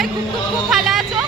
সবাই খুব খুব খুব ভালো আছো।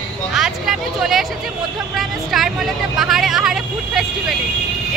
আজকে আমি চলে এসেছি মধ্যমগ্রামের স্টার মলেতে পাহাড়ে আহারে ফুড ফেস্টিভ্যালে।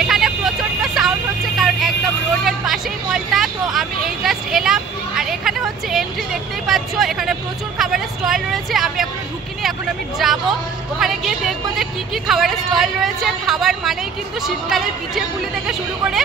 এখানে প্রচণ্ড সাউন্ড হচ্ছে কারণ একদম রোডের পাশেই মলটা, তো আমি এই জাস্ট এলাম। আর এখানে হচ্ছে এন্ট্রি দেখতেই পাচ্ছ, এখানে প্রচুর খাবারের স্টল রয়েছে। আমি এখনো ঢুকিনি, এখন আমি যাব ওখানে গিয়ে দেখবো যে কী কী খাবারের স্টল রয়েছে। খাবার মানেই কিন্তু শীতকালের পিঠে পুলি থেকে শুরু করে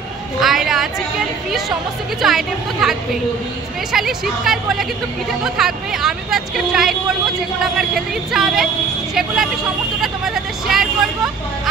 আর চিকেন ফিশ সমস্ত কিছু আইটেম তো থাকবেই। স্পেশালি শীতকাল বলে কিন্তু পিঠে তো থাকবেই। আমি তো আজকে ট্রাই করবো, যেগুলো আমার খেতে ইচ্ছা হবে সেগুলো আমি সমস্তটা তোমাদের সাথে শেয়ার করবো।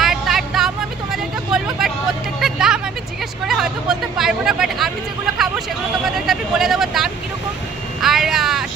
আর তার দামও আমি তোমাদেরকে বলবো, বাট প্রত্যেকটা দাম আমি জিজ্ঞেস করে হয়তো বলতে পারবো না। বাট আমি যেগুলো খাবো সেগুলো তোমাদেরকে আমি বলে দেবো দাম কীরকম, আর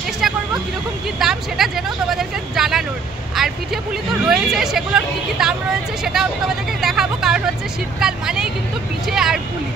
চেষ্টা করবো কীরকম কী দাম সেটা জেনেও তোমাদেরকে জানানোর। আর পিঠে পুলি তো রয়েছে, সেগুলোর কী কী দাম রয়েছে সেটাও আমি তোমাদেরকে দেখাবো, কারণ হচ্ছে শীতকাল মানেই কিন্তু পিঠে আর পুলি।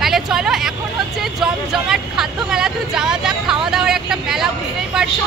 তাহলে চলো এখন হচ্ছে জমজমাট খাদ্য মেলাতে যাওয়া যাক। খাওয়া দাওয়ার একটা মেলা, বুঝতেই পারছো,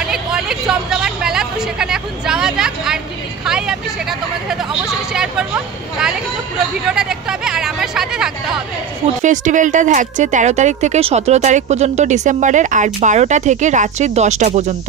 অনেক অনেক জমজমাট মেলা। তো সেখানে এখন যাওয়া যাক, আর কী কী খাই আমি সেটা তোমাদের সাথে অবশ্যই শেয়ার করবো। তাহলে কিন্তু পুরো ভিডিওটা দেখতে হবে আর আমার সাথে থাকতে হবে। ফুড ফেস্টিভ্যালটা থাকছে 13 তারিখ থেকে 17 তারিখ পর্যন্ত ডিসেম্বরের, আর 12টা থেকে রাত্রি 10টা পর্যন্ত।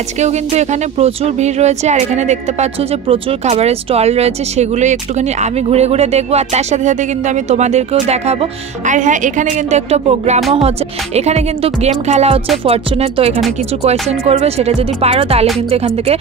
আজকেও কিন্তু এখানে প্রচুর ভিড় রয়েছে, আর এখানে দেখতে পাচ্ছ যে প্রচুর খাবারের স্টল রয়েছে, সেগুলোই একটুখানি আমি ঘুরে ঘুরে দেখবো। আর তার সাথে সাথে কিন্তু আমি তোমাদেরকেও দেখাবো। আর হ্যাঁ, এখানে কিন্তু একটা প্রোগ্রামও হচ্ছে, এখানে কিন্তু গেম খেলা হচ্ছে ফরচুনের। তো এখানে কিছু কোয়েশ্চেন করবে, সেটা যদি পারো তাহলে কিন্তু এখান থেকে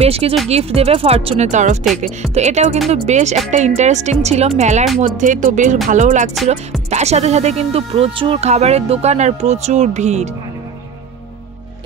বেশ কিছু গিফট দেবে ফরচুনের তরফ থেকে। তো এটাও কিন্তু বেশ একটা ইন্টারেস্টিং ছিল মেলার মধ্যে, তো বেশ ভালোও লাগছিল। তার সাথে সাথে কিন্তু প্রচুর খাবারের দোকান আর প্রচুর ভিড়।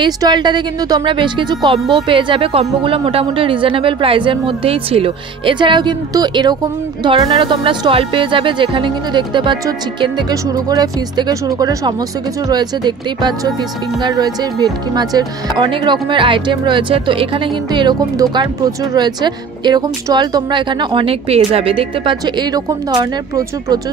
এই স্টলটাতে কিন্তু তোমরা বেশ কিছু কম্বো পেয়ে যাবে, কম্বোগুলো মোটামুটি রিজনেবল প্রাইসের মধ্যেই ছিল। এছাড়াও কিন্তু এরকম ধরনেরও তোমরা স্টল পেয়ে যাবে, যেখানে কিন্তু দেখতে পাচ্ছ চিকেন থেকে শুরু করে ফিশ থেকে শুরু করে সমস্ত কিছু রয়েছে। দেখতেই পাচ্ছ ফিশ ফিঙ্গার রয়েছে, ভেটকি মাছের অনেক রকমের আইটেম রয়েছে। তো এখানে কিন্তু এরকম দোকান প্রচুর রয়েছে, এরকম স্টল তোমরা এখানে অনেক পেয়ে যাবে। দেখতে পাচ্ছ এইরকম ধরনের প্রচুর প্রচুর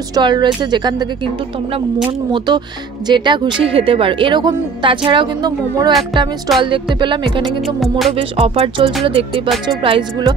স্টল রয়েছে, যেখান থেকে কিন্তু তোমরা মন মতো যেটা খুশি খেতে পারো। এরকম তাছাড়াও কিন্তু মোমোরও একটা আমি স্টল দেখতে পেলাম, এখানে কিন্তু মোমোরও বেশ অফার চলছিল। দেখতেই পাচ্ছ প্রাইসগুলো।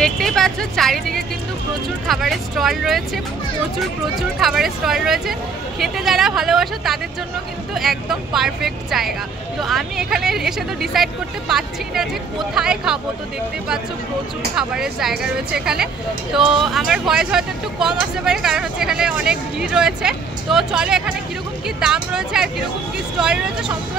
দেখতেই পাচ্ছ চারিদিকে কিন্তু প্রচুর খাবারের স্টল রয়েছে, প্রচুর প্রচুর খাবারের স্টল রয়েছে। খেতে যারা ভালোবাসো তাদের জন্য কিন্তু একদম পারফেক্ট জায়গা। তো আমি এখানে এসে তো ডিসাইড করতে পারছি না যে কোথায় খাবো। তো দেখতেই পাচ্ছ প্রচুর খাবারের জায়গা রয়েছে এখানে। তো আমার ভয়েস হয়তো একটু কম আসতে পারে, কারণ হচ্ছে এখানে অনেক ভিড় রয়েছে। তো চলো এখানে কীরকম কী দাম রয়েছে আর কীরকম কী স্টল রয়েছে সমস্ত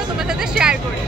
তোমার সাথে শেয়ার করি।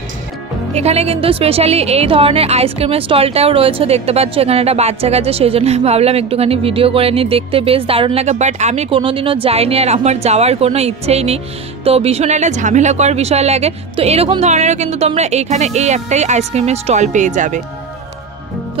এখানে কিন্তু স্পেশালি এই ধরনের আইসক্রিমের স্টলটাও রয়েছে। দেখতে পাচ্ছ এখানে একটা বাচ্চা কাছে, সেই জন্য ভাবলাম একটুখানি ভিডিও করে নিই। দেখতে বেশ দারুণ লাগে, বাট আমি কোনোদিনও যাইনি আর আমার যাওয়ার কোনো ইচ্ছেই নেই। তো ভীষণ একটা ঝামেলাকর বিষয় লাগে। তো এরকম ধরনেরও কিন্তু তোমরা এইখানে এই একটাই আইসক্রিমের স্টল পেয়ে যাবে।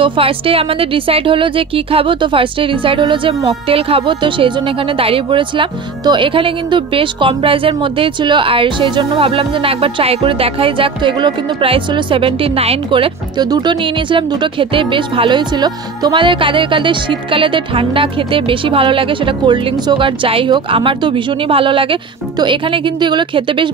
তো ফার্স্টে আমাদের ডিসাইড হলো যে কি খাবো। তো ফার্স্টে ডিসাইড হলো যে মকটেল খাবো, তো সেই জন্য এখানে দাঁড়িয়ে পড়েছিলাম। তো এখানে কিন্তু বেশ কম প্রাইসের মধ্যেই ছিল, আর সেই জন্য ভাবলাম যে না একবার ট্রাই করে দেখাই যাক। তো এগুলো কিন্তু প্রাইস ছিল 79 করে। তো দুটো নিয়ে নিয়েছিলাম, দুটো খেতে বেশ ভালোই ছিল। তোমাদের কাদের কাদের শীতকালেতে ঠান্ডা খেতে বেশি ভালো লাগে, সেটা কোল্ড ড্রিঙ্কস হোক আর যাই হোক, আমার তো ভীষণই ভালো লাগে। তো এখানে কিন্তু এগুলো খেতে বেশ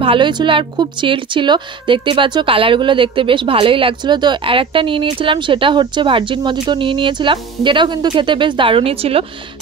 ভালোই ছিল আর খুব চিল্ড ছিল। দেখতে পাচ্ছ কালারগুলো দেখতে বেশ ভালোই লাগছিল। তো আর একটা নিয়ে নিয়েছিলাম, সেটা হচ্ছে ভার্জিন মজিতো নিয়ে নিয়েছিলাম, যেটাও কিন্তু খেতে বেশ দারুণই ছিল।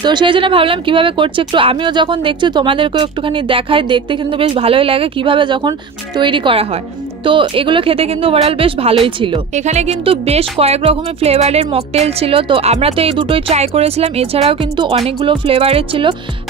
তো সেই জন্য ভাবলাম কিভাবে করছে একটু আমিও যখন দেখছি তোমাদেরকেও একটুখানি দেখাই। দেখতে কিন্তু বেশ ভালোই লাগে কিভাবে যখন তৈরি করা হয়। তো এগুলো খেতে কিন্তু ওভারঅল বেশ ভালোই ছিল। এখানে কিন্তু বেশ কয়েক রকমের ফ্লেভারের মকটেল ছিল। তো আমরা তো এই দুটোই ট্রাই করেছিলাম, এছাড়াও কিন্তু অনেকগুলো ফ্লেভারের ছিল,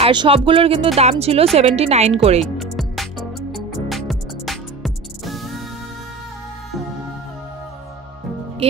আর সবগুলোর কিন্তু দাম ছিল 79 করেই।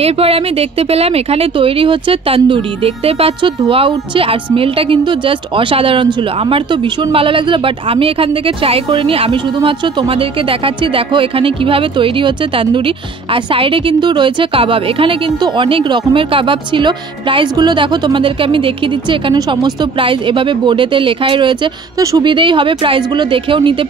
এরপর আমি দেখতে পেলাম এখানে তৈরি হচ্ছে তন্দুরি। দেখতে পাচ্ছ ধোয়া উঠছে আর স্মেলটা কিন্তু জাস্ট অসাধারণ ছিল। আমার তো ভীষণ ভালো লাগছিল, বাট আমি এখান থেকে ট্রাই করিনি, আমি শুধুমাত্র তোমাদেরকে দেখাচ্ছি। দেখো এখানে কিভাবে তৈরি হচ্ছে তন্দুরি। আর সাইডে কিন্তু রয়েছে কাবাব। এখানে কিন্তু অনেক রকমের কাবাব ছিল। প্রাইসগুলো দেখো তোমাদেরকে আমি দেখিয়ে দিচ্ছি। এখানে সমস্ত প্রাইস এভাবে বোর্ডেতে লেখাই রয়েছে, তো সুবিধেই হবে, প্রাইসগুলো দেখেও নিতে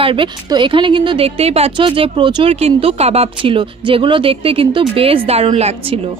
পারবে। তো এখানে কিন্তু দেখতেই পাচ্ছ যে প্রচুর কিন্তু কাবাব ছিল, যেগুলো দেখতে কিন্তু বেশ দারুণ লাগছে। এরপর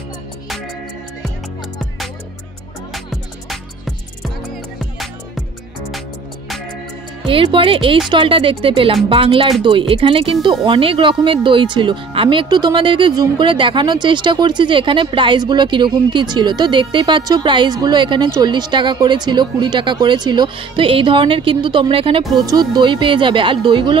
আমি এরপরে এই স্টলটা দেখতে পেলাম বাংলার দই। এখানে কিন্তু অনেক রকমের দই ছিল। আমি একটু তোমাদেরকে জুম করে দেখানোর চেষ্টা করছি যে এখানে প্রাইসগুলো কীরকম কী ছিল। তো দেখতেই পাচ্ছ প্রাইসগুলো এখানে 40 টাকা করে ছিল, 20 টাকা করে ছিল। তো এই ধরনের কিন্তু তোমরা এখানে প্রচুর দই পেয়ে যাবে। আর দইগুলো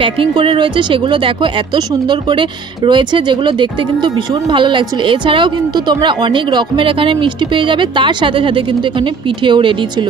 প্যাকিং করে রয়েছে, সেগুলো দেখো এত সুন্দর করে রয়েছে, যেগুলো দেখতে কিন্তু ভীষণ ভালো লাগছিল। এছাড়াও কিন্তু তোমরা অনেক রকমের এখানে মিষ্টি পেয়ে যাবে, তার সাথে সাথে কিন্তু এখানে পিঠেও রেডি ছিল।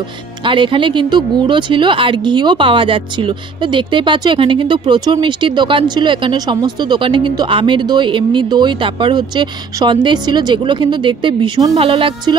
আর এখানে কিন্তু গুড়ও ছিল আর ঘিও পাওয়া যাচ্ছিল। তো দেখতেই পাচ্ছ এখানে কিন্তু প্রচুর মিষ্টির দোকান ছিল। এখানে সমস্ত দোকানে কিন্তু আমের দই, এমনি দই, তারপর হচ্ছে সন্দেশ ছিল, যেগুলো কিন্তু দেখতে ভীষণ ভালো লাগছিল।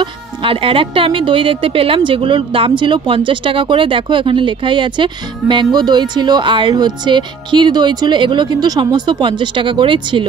আর একটা আমি দই দেখতে পেলাম যেগুলোর দাম ছিল 50 টাকা করে। দেখো এখানে লেখাই আছে ম্যাঙ্গো দই ছিল আর হচ্ছে ক্ষীর দই ছিল, এগুলো কিন্তু সমস্ত 50 টাকা করে ছিল।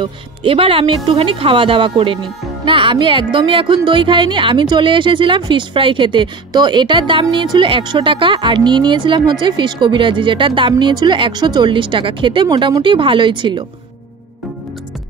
এবার আমি একটুখানি খাওয়া দাওয়া করে নিই। না, আমি একদমই এখন দই খাইনি, আমি চলে এসেছিলাম ফিশ ফ্রাই খেতে। তো এটার দাম নিয়েছিল 100 টাকা আর নিয়েছিলাম হচ্ছে ফিশ কবিরাজি, যেটার দাম নিয়েছিল 140 টাকা। খেতে মোটামুটি ভালোই ছিল।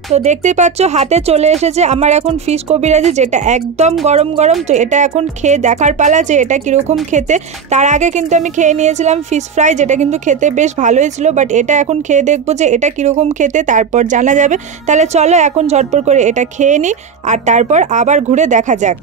তো দেখতেই পাচ্ছ হাতে চলে এসেছে আমার এখন ফিশ কবিরাজি, যেটা একদম গরম গরম। তো এটা এখন খেয়ে দেখার পালা যে এটা কীরকম খেতে। তার আগে কিন্তু আমি খেয়ে নিয়েছিলাম ফিশ ফ্রাই, যেটা কিন্তু খেতে বেশ ভালোই ছিল। বাট এটা এখন খেয়ে দেখবো যে এটা কীরকম খেতে, তারপর জানা যাবে। তাহলে চলো এখন ঝটপট করে এটা খেয়ে নিই আর তারপর আবার ঘুরে দেখা যাক।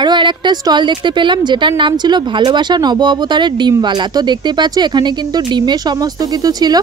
আরও একটা স্টল দেখতে পেলাম যেটার নাম ছিল ভালোবাসা নব অবতারের ডিমওয়ালা। তো দেখতে পাচ্ছ এখানে কিন্তু ডিমের সমস্ত কিছু ছিল।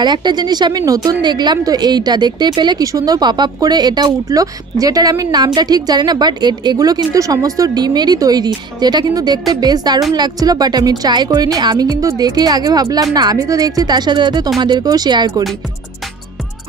আর একটা জিনিস আমি নতুন দেখলাম, তো এইটা দেখতেই পেলে কি সুন্দর পপ আপ করে এটা উঠলো, যেটার আমি নামটা ঠিক জানি না। বাট এগুলো কিন্তু সমস্ত ডিমেরই তৈরি, যেটা কিন্তু দেখতে বেশ দারুণ লাগছিল। বাট আমি ট্রাই করিনি, আমি কিন্তু দেখেই আগে ভাবলাম না আমি তো দেখছি, তার সাথে সাথে তোমাদেরকেও শেয়ার করি।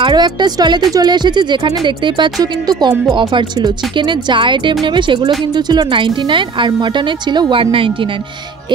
আরও একটা স্টলেতে চলে এসেছি যেখানে দেখতেই পাচ্ছ কিন্তু কম্বো অফার ছিল। চিকেনের যা আইটেম নেবে সেগুলো কিন্তু ছিল 99 আর মটনের ছিল 199।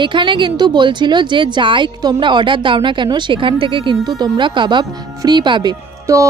এখানে কিন্তু বলছিল যে যাই তোমরা অর্ডার দাও না কেন সেখান থেকে কিন্তু তোমরা কাবাব ফ্রি পাবে। তো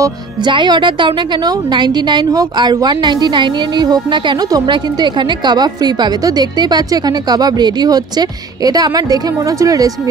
যাই অর্ডার দাও না কেন, 99 হোক আর 199 হোক না কেন, তোমরা কিন্তু এখানে কাবাব ফ্রি পাবে। তো দেখতেই পাচ্ছ এখানে কাবাব রেডি হচ্ছে। এটা আমার দেখে মনে হচ্ছিল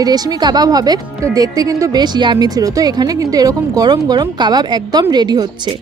রেশমি কাবাব হবে, তো দেখতে কিন্তু বেশ ইয়ামি ছিল। তো এখানে কিন্তু এরকম গরম গরম কাবাব একদম রেডি হচ্ছে।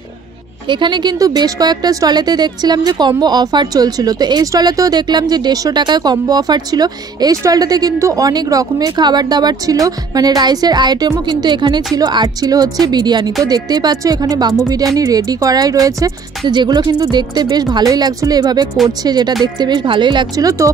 এখানে কিন্তু বেশ কয়েকটা স্টলেতে দেখছিলাম যে কম্বো অফার চলছিল। তো এই স্টলেতেও দেখলাম যে 150 টাকায় কম্বো অফার ছিল। এই স্টলটাতে কিন্তু অনেক রকমের খাবার দাবার ছিল, মানে রাইসের আইটেমও কিন্তু এখানে ছিল। আর ছিল হচ্ছে বিরিয়ানি। তো দেখতেই পাচ্ছ এখানে বাম্বু বিরিয়ানি রেডি করাই রয়েছে, তো যেগুলো কিন্তু দেখতে বেশ ভালোই লাগছিল, এভাবে করছে যেটা দেখতে বেশ ভালোই লাগছিল। তো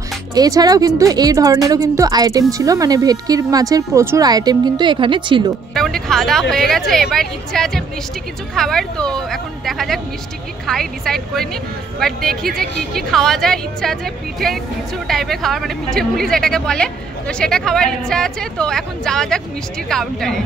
এছাড়াও কিন্তু এই ধরনেরও কিন্তু আইটেম ছিল, মানে ভেটকির মাছের প্রচুর আইটেম কিন্তু এখানে ছিল। মোটামুটি খাওয়া দাওয়া হয়ে গেছে, এবার ইচ্ছা আছে মিষ্টি কিছু খাবার। তো এখন দেখা যাক মিষ্টি কি খাই, ডিসাইড করিনি। বাট দেখি যে কি খাওয়া যায়। ইচ্ছা আছে পিঠে কিছু টাইপের খাবার, মানে পিঠে পুলি যেটাকে বলে, তো সেটা খাওয়ার ইচ্ছা আছে। তো এখন যাওয়া যাক মিষ্টির কাউন্টারে।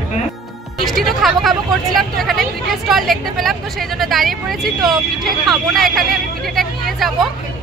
মিষ্টি তো খাবো করছিলাম, তো এখানে পিঠে স্টল দেখতে পেলাম, তো সেই জন্য দাঁড়িয়ে পড়েছি। তো পিঠে খাবো না এখানে, আমি পিঠেটা নিয়ে যাব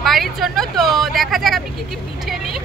বাড়ির জন্য। তো দেখা যাক আমি কি পিঠে নিই।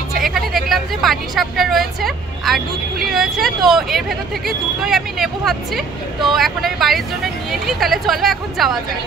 ইচ্ছা এখানে দেখলাম যে পাটিসাপটা রয়েছে আর দুধ পুলি রয়েছে, তো এর ভেতর থেকে দুটোই আমি নেবো ভাবছি। তো এখন আমি বাড়ির জন্য নিয়ে নিই, তাহলে চলো এখন যাওয়া যায়।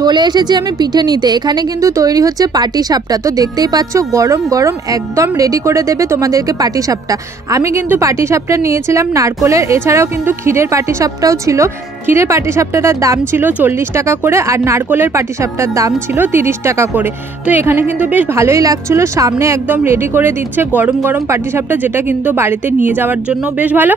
চলে এসেছি আমি পিঠে নিতে। এখানে কিন্তু তৈরি হচ্ছে পাটিসাপটা। তো দেখতেই পাচ্ছ গরম গরম একদম রেডি করে দেবে তোমাদেরকে পাটিসাপটা। আমি কিন্তু পাটিসাপটা নিয়েছিলাম নারকলের, এছাড়াও কিন্তু ক্ষীরের পাটিসাপটাও ছিল। ক্ষীরের পাটিসাপটাটার দাম ছিল 40 টাকা করে আর নারকলের পাটিসাপটার দাম ছিল 30 টাকা করে। তো এখানে কিন্তু বেশ ভালোই লাগছিল, সামনে একদম রেডি করে দিচ্ছে গরম গরম পাটিসাপটা, যেটা কিন্তু বাড়িতে নিয়ে যাওয়ার জন্য বেশ ভালো।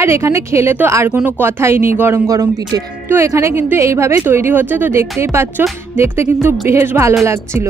আর এখানে খেলে তো আর কোনো কথাই নেই, গরম গরম পিঠে। তো এখানে কিন্তু এইভাবেই তৈরি হচ্ছে। তো দেখতেই পাচ্ছ দেখতে কিন্তু বেশ ভালো লাগছিল।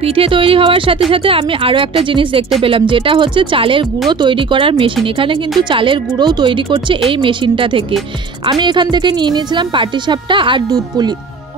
পিঠে তৈরি হওয়ার সাথে সাথে আমি আরও একটা জিনিস দেখতে পেলাম, যেটা হচ্ছে চালের গুঁড়ো তৈরি করার মেশিন। এখানে কিন্তু চালের গুঁড়োও তৈরি করছে এই মেশিনটা থেকে। আমি এখান থেকে নিয়ে নিয়েছিলাম পাটিসাপটা আর দুধ পুলি।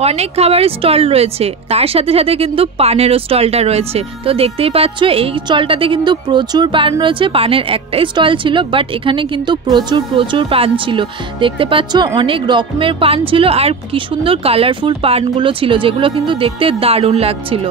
অনেক খাবারের স্টল রয়েছে, তার সাথে সাথে কিন্তু পানেরও স্টলটা রয়েছে। তো দেখতেই পাচ্ছ এই স্টলটাতে কিন্তু প্রচুর পান রয়েছে। পানের একটাই স্টল ছিল, বাট এখানে কিন্তু প্রচুর পান ছিল। দেখতে পাচ্ছ অনেক রকমের পান ছিল আর কি সুন্দর কালারফুল পানগুলো ছিল, যেগুলো কিন্তু দেখতে দারুণ লাগছিল।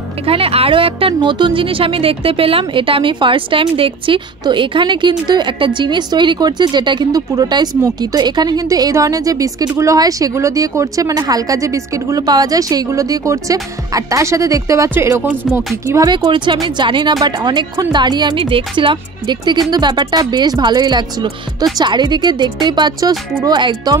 এখানে আরও একটা নতুন জিনিস আমি দেখতে পেলাম, এটা আমি ফার্স্ট টাইম দেখছি। তো এখানে কিন্তু একটা জিনিস তৈরি করছে যেটা কিন্তু পুরোটাই স্মোকি। তো এখানে কিন্তু এই ধরনের যে বিস্কিটগুলো হয় সেগুলো দিয়ে করছে, মানে হালকা যে বিস্কিটগুলো পাওয়া যায় সেইগুলো দিয়ে করছে। আর তার সাথে দেখতে পাচ্ছ এরকম স্মোকি। কিভাবে করছে আমি জানি না, বাট অনেকক্ষণ দাঁড়িয়ে আমি দেখছিলাম, দেখতে কিন্তু ব্যাপারটা বেশ ভালোই লাগছিল। তো চারিদিকে দেখতেই পাচ্ছ পুরো একদম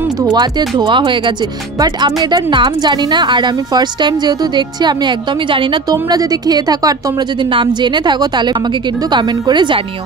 ধোয়াতে ধোয়া হয়ে গেছে, বাট আমি এটার নাম জানি না। আর আমি ফার্স্ট টাইম যেহেতু দেখছি আমি একদমই জানি না। তোমরা যদি খেয়ে থাকো আর তোমরা যদি নাম জেনে থাকো তাহলে আমাকে কিন্তু কমেন্ট করে জানিও।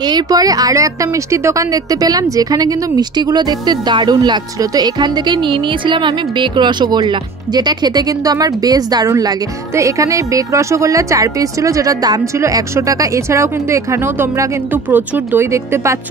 এরপরে আরও একটা মিষ্টির দোকান দেখতে পেলাম, যেখানে কিন্তু মিষ্টিগুলো দেখতে দারুণ লাগছিল। তো এখান থেকে নিয়ে নিয়েছিলাম আমি বেক রসগোল্লা, যেটা খেতে কিন্তু আমার বেশ দারুণ লাগে। তো এখানে এই বেক রসগোল্লা 4 পিস ছিল, যেটার দাম ছিল 100 টাকা। এছাড়াও কিন্তু এখানেও তোমরা কিন্তু প্রচুর দই দেখতে পাচ্ছ,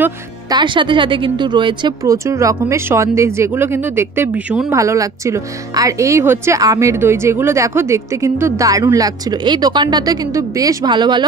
তার সাথে সাথে কিন্তু রয়েছে প্রচুর রকমের সন্দেশ, যেগুলো কিন্তু দেখতে ভীষণ ভালো লাগছিল। আর এই হচ্ছে আমের দই, যেগুলো দেখো দেখতে কিন্তু দারুণ লাগছিল। এই দোকানটাতে কিন্তু বেশ ভালো ভালো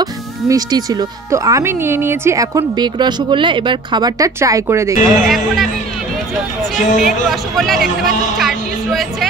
মিষ্টি ছিল। তো আমি নিয়ে নিয়েছি এখন বেক রসগোল্লা, এবার খাবারটা ট্রাই করে দেখি। এখন আমি নিয়ে নিয়েছি হচ্ছে বেক রসগোল্লা, দেখতে পাচ্ছ 4 পিস রয়েছে।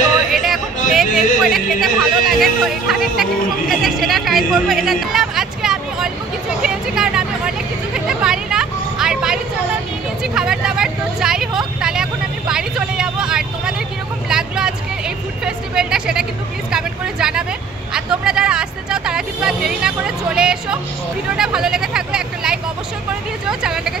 তো এটা এখন খেয়ে দেখবো এটা খেতে ভালো লাগে, তো এখানেরটা কিরকম খেতে সেটা ট্রাই করবো। এটা দিলাম আজকে আমি অল্প কিছু খেয়েছি, কারণ আমি অনেক কিছু খেতে পারি না। আর বাড়ির জন্য নিয়ে নিয়েছি খাবার দাবার। তো যাই হোক, তাহলে এখন আমি বাড়ি চলে যাব। আর তোমাদের কিরকম লাগলো আজকে এই ফুড ফেস্টিভ্যালটা সেটা কিন্তু প্লিজ কমেন্ট করে জানাবে। আর তোমরা যারা আসতে চাও তারা কিন্তু আর দেরি না করে চলে এসো। ভিডিওটা ভালো লেগে থাকলে একটা লাইক অবশ্যই করে দিয়ে যাও, চ্যানেলটাকে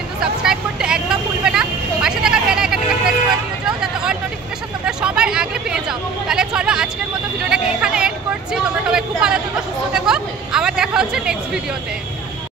কিন্তু সাবস্ক্রাইব করতে একদম ভুলবে না। পাশে থাকা বেল আইকনটাকে প্রেস করে দিয়ে যাও, যাতে অল নোটিফিকেশন তোমরা সবার আগে পেয়ে যাও। তাহলে চলো আজকের মতো ভিডিওটাকে এখানে এন্ড করছি। তোমরা সবাই খুব ভালো থেকো, সুস্থ থেকো। আবার দেখা হচ্ছে নেক্সট ভিডিওতে।